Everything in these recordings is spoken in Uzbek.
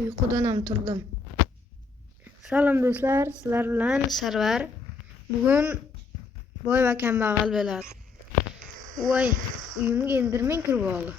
uyqudan ham turdim. Salom do'stlar, sizlar bilan Sarvar. Bugun boy va kambag'al bo'ladi. Voy, uyimga endirmen kirib oldi.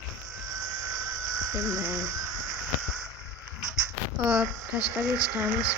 Hop, tashqariga chiqamiz.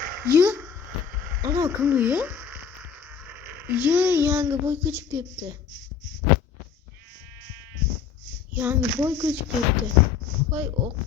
Ana kim bu ya? Yangi boy ko'chib ketdi. Voy,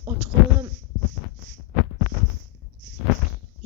och qoldim.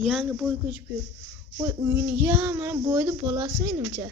Yangi boy ko'chib keldi. Voy, uyini mana boyni bolasi menimcha.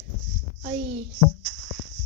Ay,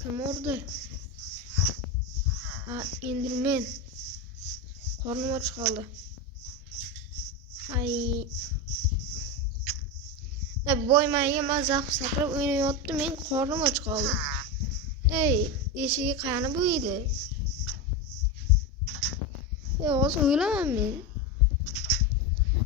kim urdi? Endirmen. Qornim och qoldi. Ay. Boy menga mazaq sakrab o'ynayapti, men qornim och qoldi. Ey, eshigi qani bu edi? Hozir o'laman men.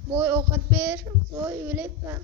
Boy ovqat ber, boy o'layapman.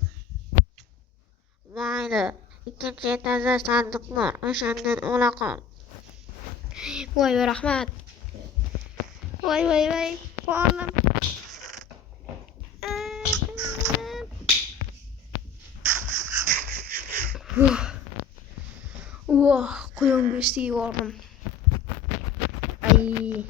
Mayli, ikkinchi etajda sandiq bor, o'shandan ola qol. Voy, rahmat. Voy, qornim. Qo'yon go'shti yedim. Ay.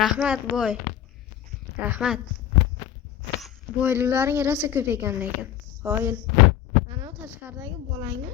Rahmat boy. Rahmat. Boyliklaring rosa ko'p ekan lekin. Qoyil. Ana tashqaridagi bolangmi?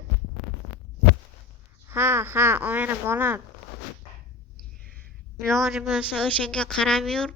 Ha, oyna bolam. Iloji bo'lsa o'shanga qarab yur.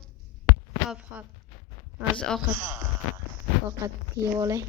Xo'p. Hozir ovqat yeb olay.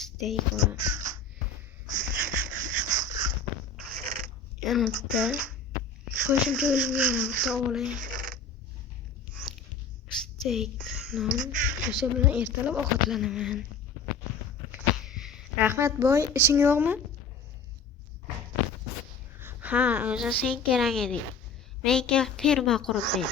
Steak olam. Yanada qo'shimcha o'zimga olay. Steak, non, o'sha bilan ertalab ovqatlanaman. Rahmat boy, ishing yo'qmi? Ha, o'zi sen kerak eding. Menga firma qurib ber.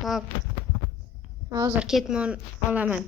Xo'p. Hozir ketmon olaman.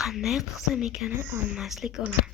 Qanday qilsam ekan olmaslik olaman.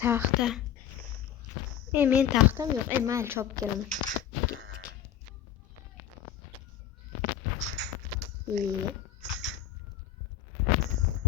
Taxta. Men taxtam yo'q. Mayli chopib kelaman.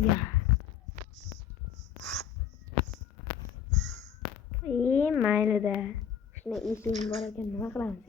Ya. Mayli-da. Shuna ishing bor ekan, nima qilamiz?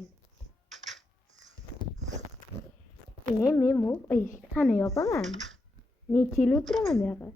Men bu eshikni qani yopaman? Necha yil o'tiraman bu yoqqa?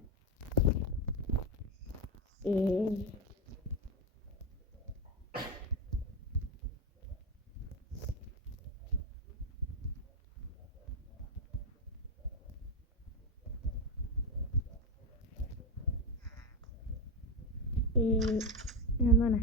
Mana.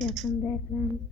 Yaqinda qilamiz.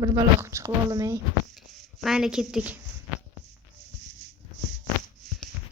Bir balo qilib chiqib oldim. Mayli ketdik.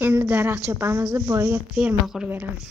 Endi daraxt chopamiz, boyga ferma qurib beramiz.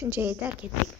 Shuncha yetar, ketdik.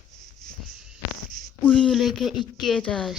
Uy lekin 2 etaj.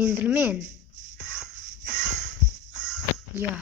Endirmen. Ya.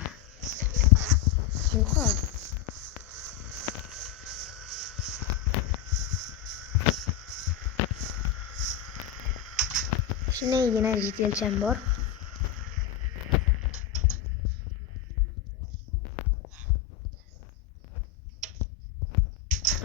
Yo'q. Shundaygina jitilcham bor.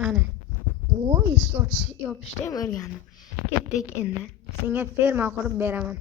Ana. Eshik yopishni ham o'rgandim. Ketdik endi. Senga ferma qurib beraman.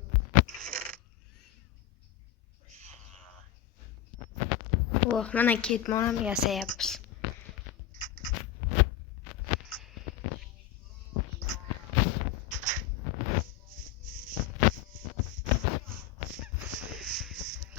Mana ketmon ham yasayapmiz.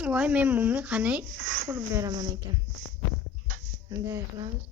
Voy, men bunga qanday qurib beraman ekan. Bunday qilamiz.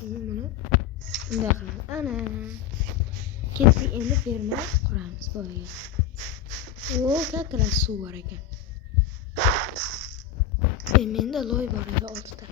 Buni bunday qilamiz. Ana. Ketdik, endi ferma quramiz boyga. Kakras suv bor ekan. Menda loy bor edi 6 ta.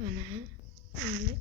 Mana. Endi.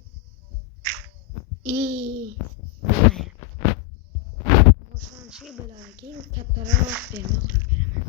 Boshlanishiga bo'ladi, keyin kattaroq ferma qurib beraman.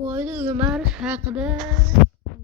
Boyni o'marish haqida.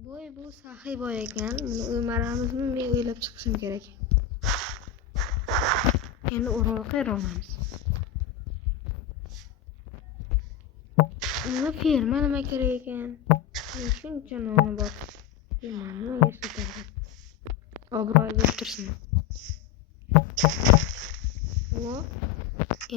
Boy bu saxiy boy ekan. Buni o'maramizmi, men o'ylab chiqishim kerak. Endi o'roqqa olamiz. Nima ferma nima kerak ekan? Shuncha noni bor. Nimaga sotaman? Obro'y bo'lib tursin.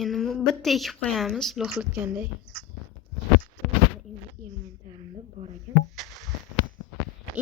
Endi bitta ekib qo'yamiz, lo'qlatganday. Inventarimda bor ekan.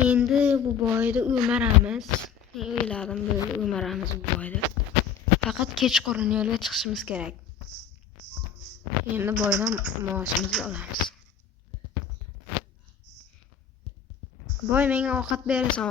Endi bu boyni o'maramiz. Men o'yladim, böyle o'maramiz bu boyni. Faqat kechqurun yo'lga chiqishimiz kerak. Endi boydan maoshimizni olamiz. Boy, menga ovqat berasan.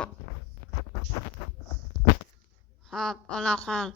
Xo'p, ola qol.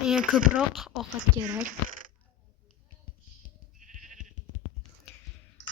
Menga ko'proq ovqat kerak.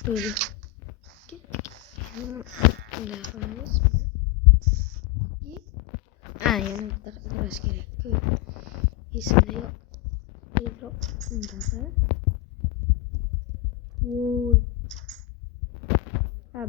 Böyle. Bunday qilamiz. Yana bitta qilish kerak. Esimda yo'q. Tezroq bunday.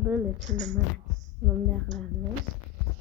Böyle tushundim mana. Bunday qilamiz.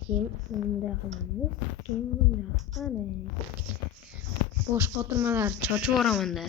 Keyin bunday qilamiz. Keyin bunday. Ana. Bosh qotirmalar chochib yuboraman-da.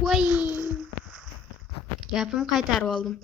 Voy! Gapim qaytarib oldim.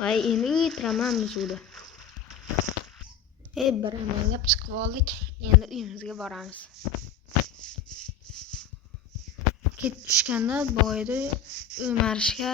Voy, endi o'tiraman suvda. Bir amalgab chiqib oldik. Endi uyimizga boramiz. Ketib tushganda boyni o'marishga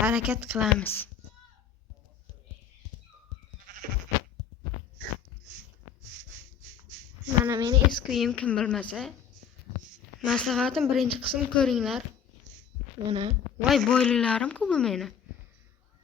harakat qilamiz. Mana meni eski uyim kim bilmasa, maslahatim birinchi qism ko'ringlar. Mana, voy boyliklarim ku bu meni.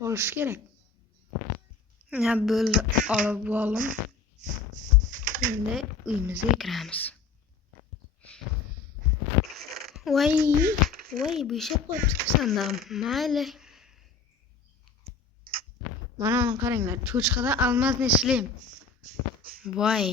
Olish kerak. Ya bo'ldi, olib olim. Endi uyimizga kiramiz. Voy, bo'shab qolibdi sandig'im. Mayli. Mana uni qaranglar, cho'chqada almazni ishlayim. Voy.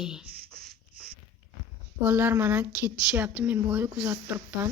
Bolalar mana ketishyapti, men boyni kuzatib turibman.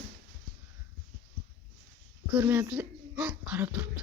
Ko'rmayapti. Qarab turibdi.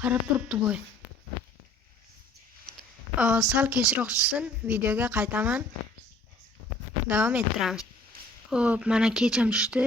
Qarab turibdi boy. Sal kechroq tushsin, videoga qaytaman. Davom ettiramiz. Xo'p, mana kecham tushdi.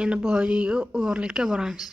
Endi boyga o'g'irlikka boramiz.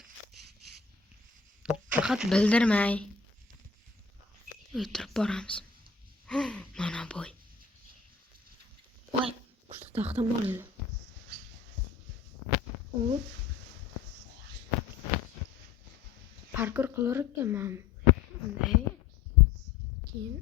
Faqat bildirmay. O'tirib boramiz. Mana boy. Voy, kuchli taxtam bor edi. Parkur qilar ekanman. Bunday. Keyin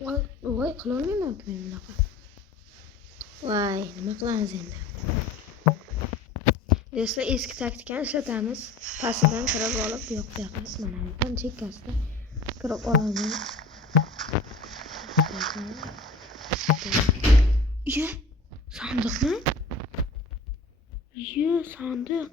voy, qila olmayman men bunaqa. Voy, nima qilamiz endi? Do'stlar, eski taktikani ishlatamiz. Pastidan kirib olib, bu yoqqa qilamiz. Mana bu chekkasida kirib olamiz. Sandiqmi? Sandiq.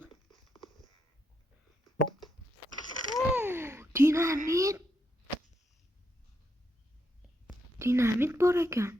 Dinamit bor ekan.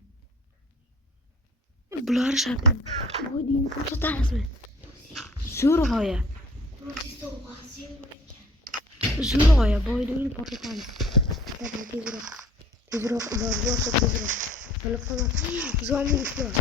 Bular shart. Voy, dinamit ko'rsatamizmi? Zo'r g'oya. Zo'r g'oya, boyni uyini portlatamiz. Tezroq, iloji bo'lsa tezroq. Bilib qolmas. Zombi iflos.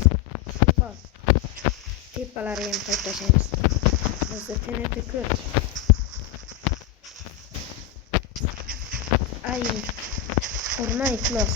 Tepalariga ham qaytashamiz. Bizda TNT ko'p. Ay, urma iflos.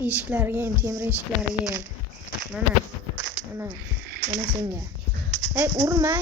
eshiklariga ham, temir eshiklariga ham. Mana senga. Urma,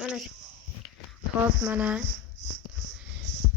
Mana. Xo'p, mana.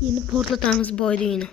Endi portlatamiz boyni uyini.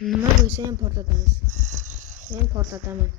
Nima bo'lsa ham portlatamiz. Men portlataman.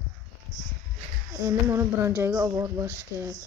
Endi buni biron joyga olib borish kerak.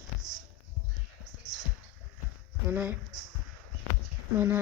Mana.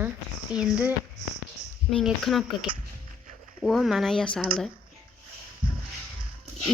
Endi menga knopka kerak. Mana yasaldi.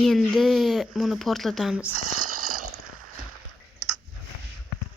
Endi buni portlatamiz.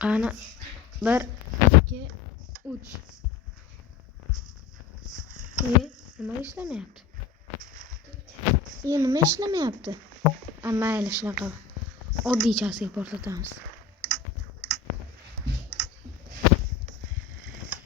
Qani 1 2 3. Nima ishlamayapti? Nima ishlamayapti? Mayli shunaqa. Oddiychasiga portlatamiz.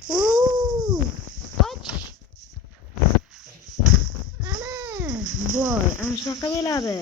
Och. Ana shunaqa bo'ladi.